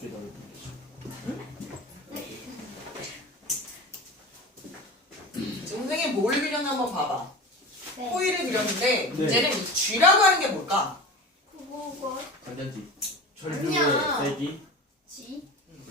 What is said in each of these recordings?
두께 넓은 지금 선생님 뭘 그렸나 한번 봐봐. 네. 코일을 그렸는데 네. 문제는 이 G라고 하는 게 뭘까? 그거 간단지. 아니야. 전류의 세기. 지?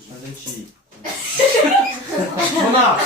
전대치. 전화.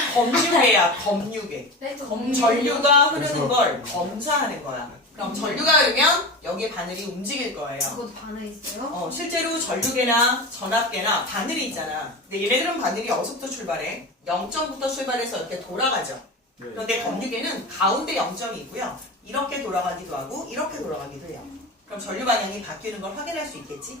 검유계야, 검유계. 네, 전류가 흐르는 그래서- 걸 검사하는 거야. 그럼 전류가 흐르면 여기에 바늘이 움직일 거예요. 그것도 바늘 있어요? 실제로 전류계나 전압계나 바늘이 있잖아. 근데 얘네들은 바늘이 어디서부터 출발해? 0점부터 출발해서 이렇게 돌아가죠. 네. 그런데 검유계는 가운데 0점이 있고요. 이렇게 돌아가기도 하고 이렇게 돌아가기도 해요. 그럼 전류 방향이 바뀌는 걸 확인할 수 있겠지?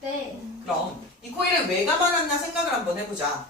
네. 그럼 이 코일을 왜 감아놨나 생각을 한번 해보자.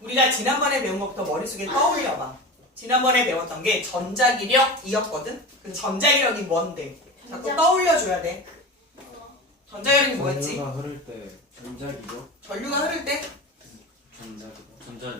우리가 지난번에 배운 것부터 머릿속에 떠올려봐. 지난번에 배웠던 게 전자기력이었거든? 그 전자기력이 뭔데? 자꾸 떠올려줘야 돼. 전자기력이 뭐였지? 전류가 흐를 때 전자기력. 전류가 흐를 때? 전자기력.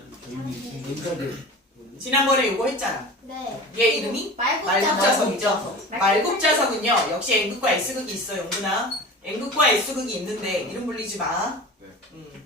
지난번에 이거 했잖아. 네. 얘 이름이? 말국자석이죠. 말국자석은요, 역시 N극과 S극이 있어, 용구나. N극과 S극이 있는데, 이름 불리지 마. 네.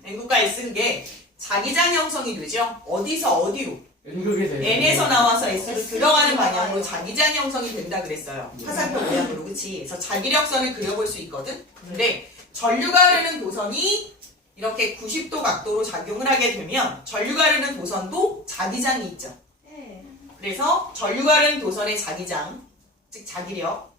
N극과 S극에 자기장 형성이 되죠? 어디서 어디로? N극에 대해. N에서 나와서 S로 들어가는 방향으로 자기장 형성이 된다 그랬어요. 화살표 모양으로, 그치? 그래서 자기력선을 그려볼 수 있거든? 근데 전류가 흐르는 도선이 이렇게 90도 각도로 작용을 하게 되면 전류가 흐르는 도선도 자기장이 있죠. 네. 그래서 전류가 흐르는 도선의 자기장, 즉 자기력,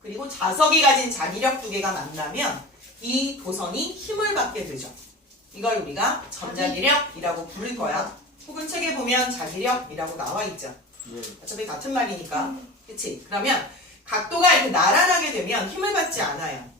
그리고 자석이 가진 자기력 두 개가 만나면 이 도선이 힘을 받게 되죠. 이걸 우리가 전자기력이라고 부를 거야. 혹은 책에 보면 자기력이라고 나와 있죠. 네. 어차피 같은 말이니까. 그치? 그러면 각도가 이렇게 나란하게 되면 힘을 받지 않아요.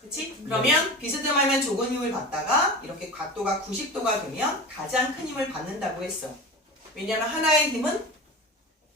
그치? 그러면 비스듬하면 조금 힘을 받다가 이렇게 각도가 90도가 되면 가장 큰 힘을 받는다고 했어. 왜냐하면 하나의 힘은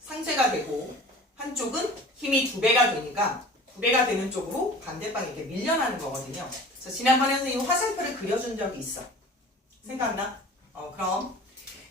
상쇄가 되고 한쪽은 힘이 2배가 되니까 2배가 되는 쪽으로 반대방에 이렇게 밀려나는 거거든요. 그래서 지난번에 선생님이 화살표를 그려준 적이 있어. 생각나? 그럼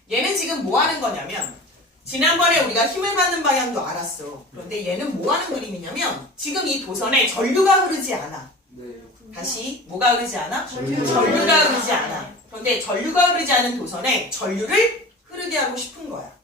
얘는 지금 뭐 하는 거냐면 지난번에 우리가 힘을 받는 방향도 알았어. 그런데 얘는 뭐 하는 그림이냐면 지금 이 도선에 전류가 흐르지 않아. 네. 다시 뭐가 흐르지 않아? 전류가 전류가 흐르지 않아. 그런데 전류가 흐르지 않은 도선에 전류를 흐르게 하고 싶은 거야.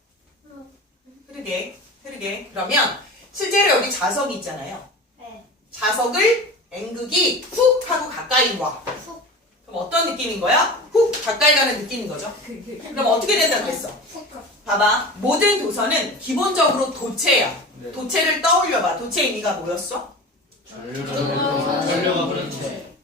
흐르게. 그러면 실제로 여기 자석이 있잖아요. 네. 자석을 N극이 훅 하고 가까이 와. 훅. 그럼 어떤 느낌인 거야? 훅 가까이 가는 느낌인 거죠. 그럼 어떻게 된다고 했어? 훅. 봐봐. 모든 도선은 기본적으로 도체야. 네. 도체를 떠올려봐. 도체의 의미가 뭐였어? 전류가 흐르는 채.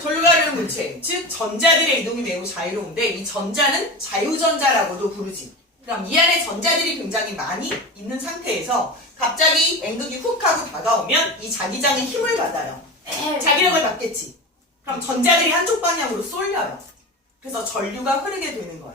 전류가 흐르는 물체. 즉 전자들의 이동이 매우 자유로운데 이 전자는 자유전자라고도 부르지. 그럼 이 안에 전자들이 굉장히 많이 있는 상태에서 갑자기 N극이 훅 하고 다가오면 이 자기장에 힘을 받아요. 자기력을 받겠지. 그럼 전자들이 한쪽 방향으로 쏠려요. 그래서 전류가 흐르게 되는 거야.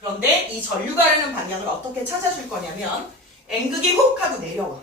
그런데 이 전류가 흐르는 방향을 어떻게 찾아줄 거냐면 N극이 훅 하고 내려와.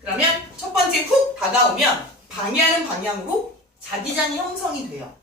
그러면 첫 번째 훅 다가오면 방해하는 방향으로 자기장이 형성이 돼요.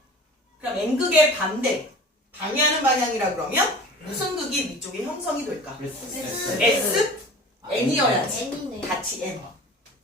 그럼 N극의 반대, 방해하는 방향이라 그러면 무슨 극이 위쪽에 형성이 될까? S? N이어야지. N이네. 같이 N.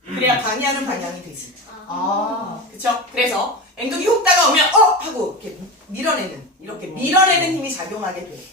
그래야 방해하는 방향이 되지. 아. 그쵸? 그래서 N극이 훅 다가오면 하고 이렇게 밀어내는 힘이 작용하게 돼.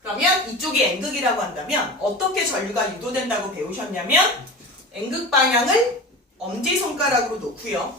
그러면 이쪽이 N극이라고 한다면 어떻게 전류가 유도된다고 배우셨냐면 N극 방향을 엄지손가락으로 놓고요.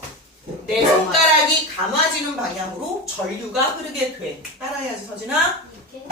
내 손가락이 감아지는 방향으로 전류가 흐르게 돼. 따라해야지 서진아. 이렇게.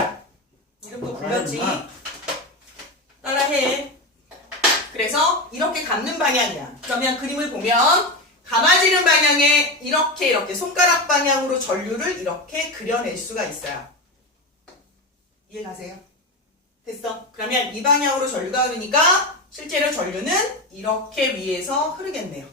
이름도 불렸지. 따라해. 그래서 이렇게 감는 방향이야. 그러면 그림을 보면 감아지는 방향에 이렇게 손가락 방향으로 전류를 이렇게 그려낼 수가 있어요. 이해가세요? 됐어? 그러면 이 방향으로 전류가 흐르니까 실제로 전류는 이렇게 위에서 흐르겠네요.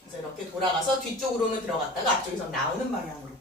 그래서 이렇게 돌아가서 뒤쪽으로는 들어갔다가 앞쪽에서 나오는 방향으로.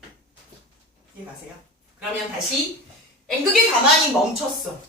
이해가세요? 그러면 다시 N극이 가만히 멈췄어.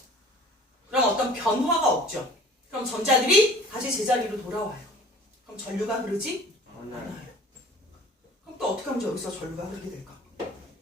그럼 어떤 변화가 없죠. 그럼 전자들이 다시 제자리로 돌아와요. 그럼 전류가 흐르지? 않아요. 그럼 또 어떻게 하면 여기서 전류가 흐르게 될까?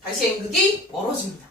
다시 N극이 멀어집니다.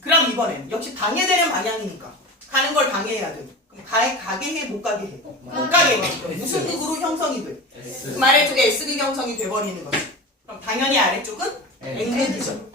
그럼 이번엔 역시 방해되는 방향이니까 가는 걸 방해해야 돼. 그럼 가게 해? 못 가게 해? 못 가게 해. 무슨 극으로 형성이 돼? 그 아래쪽에 S극 형성이 돼버리는 거지. 그럼 당연히 아래쪽은 N극이죠.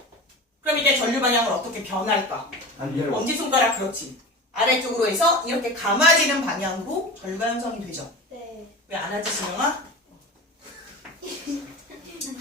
그럼 이제 전류 방향을 어떻게 변할까? 반대로. 엄지손가락 그렇지. 아래쪽으로 해서 이렇게 감아지는 방향으로 전류가 형성이 되죠. 네. 왜 안 하지, 신영아?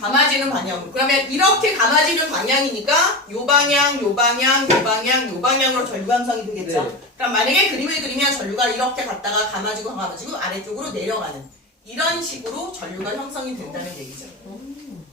감아지는 방향으로. 그러면 이렇게 감아지는 방향이니까 요 방향, 요 방향, 요 방향, 요 방향으로 전류가 형성이 되겠죠. 네. 그럼 만약에 그림을 그리면 전류가 이렇게 갔다가 감아지고 아래쪽으로 내려가는 이런 식으로 전류가 형성이 된다는 얘기죠.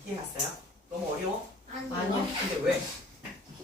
이해 갔어요? 너무 어려워? 아니요. 근데 왜?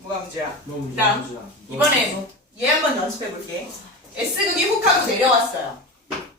뭐가 문제야? 너무 그다음, 문제야. 이번에 얘 한번 연습해 볼게. S극이 훅 하고 내려왔어요.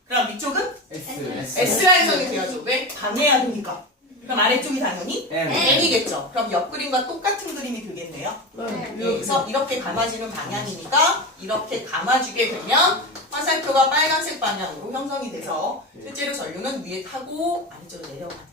그럼 이쪽은 S. S가 형성이 되어야죠. 왜? 방해해야 되니까. 그럼 아래쪽이 당연히 N. N이겠죠. 그럼 옆 그림과 똑같은 그림이 되겠네요. 네. 여기서 이렇게 감아지는 방향이니까 이렇게 감아주게 되면 화살표가 빨간색 방향으로 형성이 돼서 실제로 전류는 위에 타고 아래쪽으로 내려가는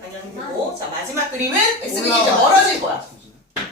방향이 되고, 자 마지막 그림은 S극이 이제 멀어질 거야.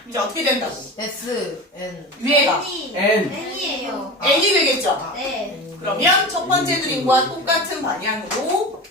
이제 어떻게 된다고? S N 위에가 N. N이에요. N이 되겠죠. 네. 그러면 첫 번째 그림과 똑같은 방향으로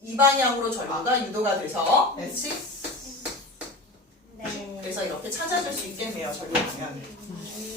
이 방향으로 전류가 유도가 돼서 S 네. 그래서 이렇게 찾아줄 수 있겠네요, 전류 방향을.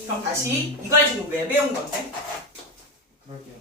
그럼 다시 이걸 지금 왜 배운 건데? 그럴게요.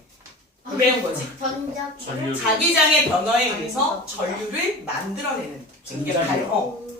왜 배운 거지? 전자. 자기장의 변화에 의해서 전류를 만들어내는 지금 이게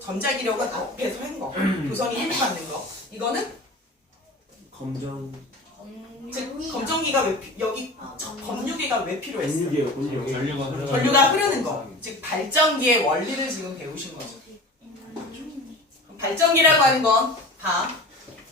전자기력은 앞에서 한 거, 도선이 힘을 받는 거. 이거는 검정. 즉 검정기가 왜 여기 검유기가 왜 필요했어? N육이에요. N육. 전류가 흐르는 거, 즉 발전기의 원리를 지금 배우신 거죠. 그럼 발전기라고 하는 건 다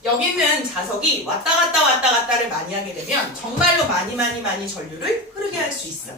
여기 있는 자석이 왔다 갔다를 많이 하게 되면 정말로 많이 전류를 흐르게 할 수 있어.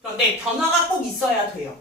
그런데 변화가 꼭 있어야 돼요.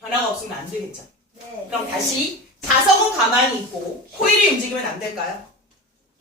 변화가 없으면 안 되겠죠. 네. 그럼 다시 자석은 가만히 있고 코일이 움직이면 안 될까요?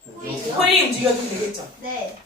코일이요? 코일이 움직여도 되겠죠. 네.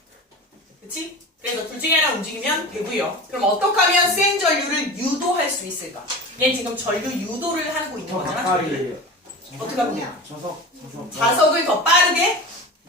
그치? 그래서 둘 중에 하나 움직이면 되고요. 그럼 어떻게 하면 센 전류를 유도할 수 있을까? 얘 지금 전류 유도를 하고 있는 거잖아. 전류를. 가까이. 어떻게 하면 돼요? 자석. 자석을 더 빠르게,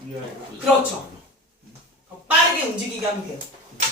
위에. 그렇죠. 더 빠르게 움직이게 하면 돼요.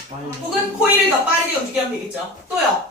빨리. 혹은 코일을 더 빠르게 움직이게 하면 되겠죠. 또요.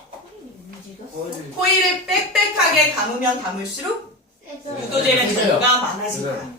코일을 빽빽하게 감으면 감을수록 유도되는 전류가 많아진다.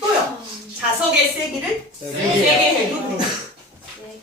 또요. 자석의 세기를 세게 해도 돼요.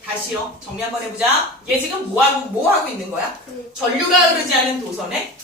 다시요. 정리 한번 해보자. 얘 지금 뭐 하고 있는 거야? 전류가 흐르지 않은 도선에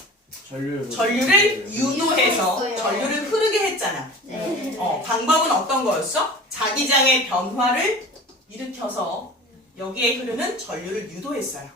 전류를 유도해서 전류를 흐르게 했잖아. 네. 방법은 어떤 거였어? 자기장의 변화를 일으켜서 여기에 흐르는 전류를 유도했어요.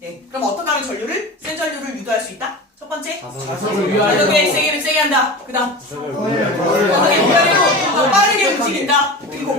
네. 그럼 어떻게 하면 센 전류를 유도할 수 있다? 첫 번째, 자석을 위하여. 자석의 세기를 세게 한다. 그 다음, 어떻게 위아래로 더 빠르게 움직인다. 그리고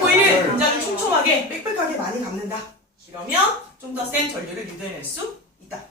코일을 굉장히 촘촘하게 빽빽하게 많이 감는다. 이러면 좀 더 센 전류를 유도해낼 수 있다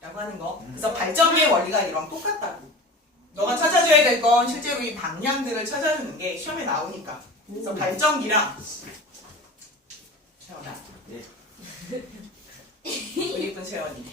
라고 하는 거. 그래서 발전기의 원리가 이랑 똑같다고. 너가 찾아줘야 될 건 실제로 이 방향들을 찾아주는 게 시험에 나오니까. 그래서 발전기랑 채원아, 우리 예쁜 채원이,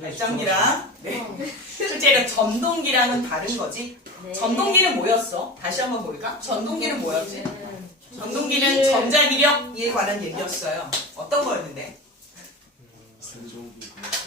발전기랑 실제로 전동기랑은 다른 거지. 전동기는 뭐였어? 다시 한번 볼까? 전동기는 뭐였지? 전동기는 전자기력에 관한 얘기였어요. 어떤 거였는데?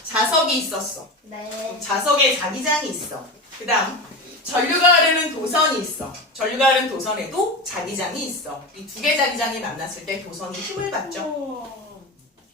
자석이 있었어. 네. 자석에 자기장이 있어. 그 다음 전류가 흐르는 도선이 있어. 전류가 흐르는 도선에도 자기장이 있어. 이 두 개 자기장이 만났을 때 도선이 힘을 받죠.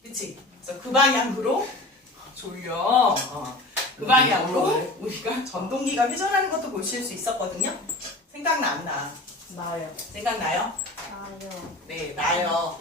그치? 그래서 그 방향으로 졸려. 그 방향으로 우리가 전동기가 회전하는 것도 보실 수 있었거든요. 생각나 안 나? 나요. 생각나요? 나요. 네, 나요.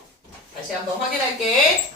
다시 한번 확인할게.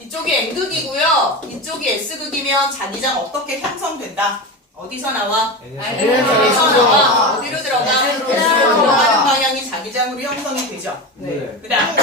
이쪽이 N극이고요. 이쪽이 S극이면 자기장 어떻게 형성된다? 어디서 나와? N에서 나와. 어디로 들어가? N으로 들어가는 방향이 자기장으로 형성이 되죠. 네. 그 다음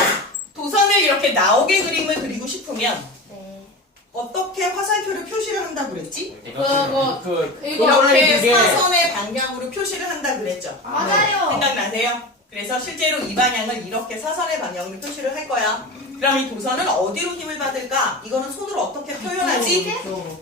도선을 이렇게 나오게 그림을 그리고 싶으면 네. 어떻게 화살표를 표시를 한다 그랬지? 원래 이렇게 사선의 방향으로 표시를 한다 그랬죠. 맞아요. 생각나세요? 그래서 실제로 이 방향을 이렇게 사선의 방향으로 표시를 할 거야. 그럼 이 도선은 어디로 힘을 받을까? 이거는 손으로 어떻게 표현하지?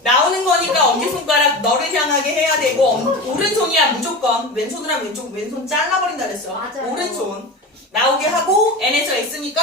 나오는 거니까 엄지손가락 너를 향하게 해야 되고 오른손이야 무조건. 왼손으로 하면 왼손 잘라버린다 그랬어. 맞아요. 오른손 나오게 하고 N에서 S니까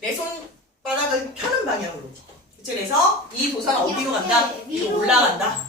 내 손바닥을 펴는 방향으로. 그래서 이 도선은 어디로 간다? 위로. 올라간다.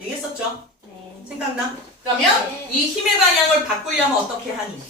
얘기했었죠? 네. 생각나? 그 그러면 이 힘의 방향을 바꾸려면 어떻게 하니?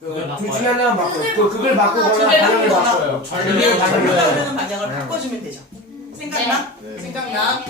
둘 중에 하나만 바꿔요. 그걸 바꾸거나 그걸 방향을 바꾸거나. 바꿔요. 그러면 전류가 바꿔요. 흐르는 방향을 바꿔주면 되죠. 생각나? 네. 생각나?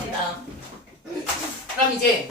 그럼 이제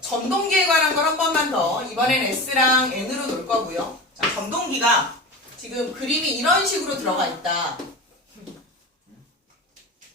전동기에 관한 걸 한 번만 더. 이번엔 S랑 N으로 놓을 거고요. 자, 전동기가 지금 그림이 이런 식으로 들어가 있다.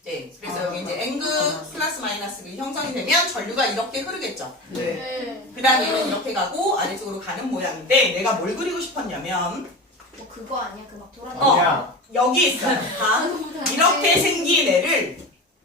네, 그래서 여기 이제 N극 플러스 마이너스가 형성이 되면 전류가 이렇게 흐르겠죠. 네. 그 다음 얘는 이렇게 가고 아래쪽으로 가는 모양인데 내가 뭘 그리고 싶었냐면 뭐 그거 아니야? 그 막 돌아다니는 아니야. 여기 있어요. 다 이렇게 생긴 애를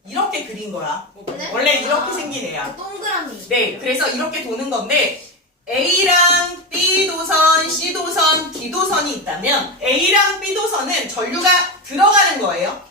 이렇게 그린 거야. 네? 원래 이렇게 생긴 애야. 그 동그라미. 네, 그래서 이렇게 도는 건데 A랑 B 도선, C 도선, D 도선이 있다면 A랑 B 도선은 전류가 들어가는 거예요.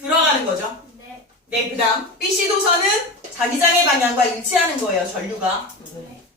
들어가는 거죠. 네. 네, 그 다음 B, C 도선은 자기장의 방향과 일치하는 거예요. 전류가.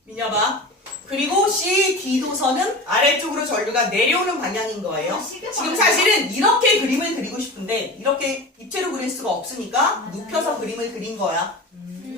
민여봐. 그리고 C, D 도선은 아래쪽으로 전류가 내려오는 방향인 거예요. 지금 사실은 이렇게 그림을 그리고 싶은데 이렇게 입체로 그릴 수가 없으니까 눕혀서 그림을 그린 거야.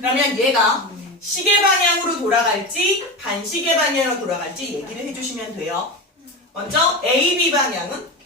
그러면 얘가 시계 방향으로 돌아갈지 반시계 방향으로 돌아갈지 얘기를 해주시면 돼요. 먼저 A, B 방향은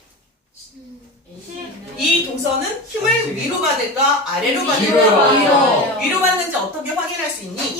이 도선은 힘을 위로 받을까 아래로 받을까? 위로 받는지 어떻게 확인할 수 있니?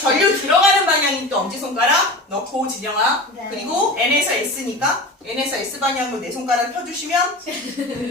전류 들어가는 방향인 또 엄지손가락 넣고 진영아. 네. 그리고 N에서 S니까 N에서 S 방향으로 내 손가락 펴주시면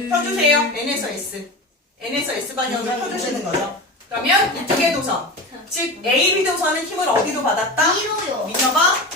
펴주세요. N에서 S. N에서 S 방향으로 펴주시는 거죠. 그러면 이쪽의 도선, 즉 A, B 도선은 힘을 어디로 받았다? 위로요. 민혁아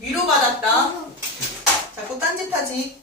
위로 받았다. 자꾸 딴짓하지.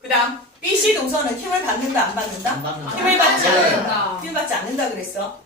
그 다음 B, C 도선은 힘을 받는다 안 받는다? 안 받는다. 힘을 받지 안 않는다. 받는다. 힘을 받지 않는다 그랬어.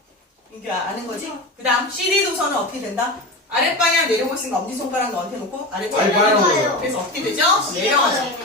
민규야 아는 거지? 그 다음 CD 도선은 어떻게 된다? 아랫방향 내려오고 있으니까 엄지손가락 너한테 놓고 아랫방향 아랫방향으로. 내려가요. 그래서 어떻게 되죠? 내려가죠.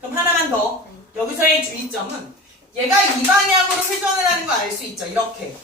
그럼 하나만 더. 여기서의 주의점은 얘가 이 방향으로 회전을 하는 거 알 수 있죠? 이렇게.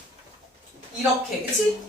이렇게. 그치?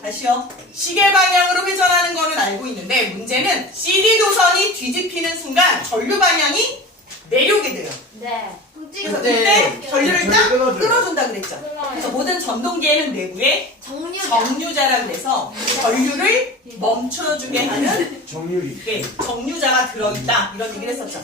다시요. 시계 방향으로 회전하는 거는 알고 있는데 문제는 CD 도선이 뒤집히는 순간 전류 방향이 내려오게 돼요. 네. 그래서 네. 그때 전류를 딱 끊어줘요. 끊어준다 그랬죠. 그래서 모든 전동기에는 내부에 정류자. 정류자라 그래서 전류를 멈춰주게 하는 정유리. 게 정류자가 들어있다 이런 얘기를 했었죠.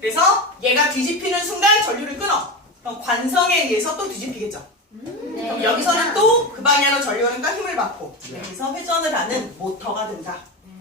그래서 얘가 뒤집히는 순간 전류를 끊어. 그럼 관성에 의해서 또 뒤집히겠죠. 네. 그럼 여기서는 또 그 방향으로 전류하니까 힘을 받고 여기서 회전을 하는 모터가 된다.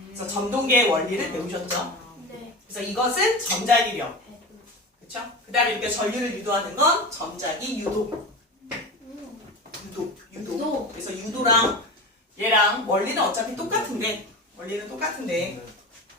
그래서 전동기의 원리를 배우셨죠. 네. 그래서 이것은 전자기력. 그렇죠? 그 다음에 이렇게 전류를 유도하는 건 전자기 유도. 유도. 그래서 유도랑 얘랑 원리는 어차피 똑같은데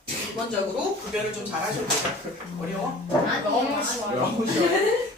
기본적으로 구별을 좀 잘 하셔도 돼요. 어려워? 아니에요. 너무 쉬워요.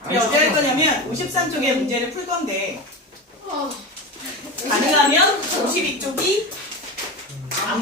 우리 어디 할 거냐면 53쪽의 문제를 풀 건데 가능하면 52쪽이 안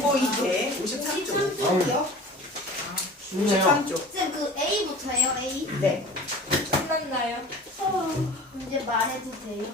보이게 53쪽. 쉽네요. 53쪽. 쌤, 그 A부터예요, A? 네. 끝났나요? 이제 말해도 돼요?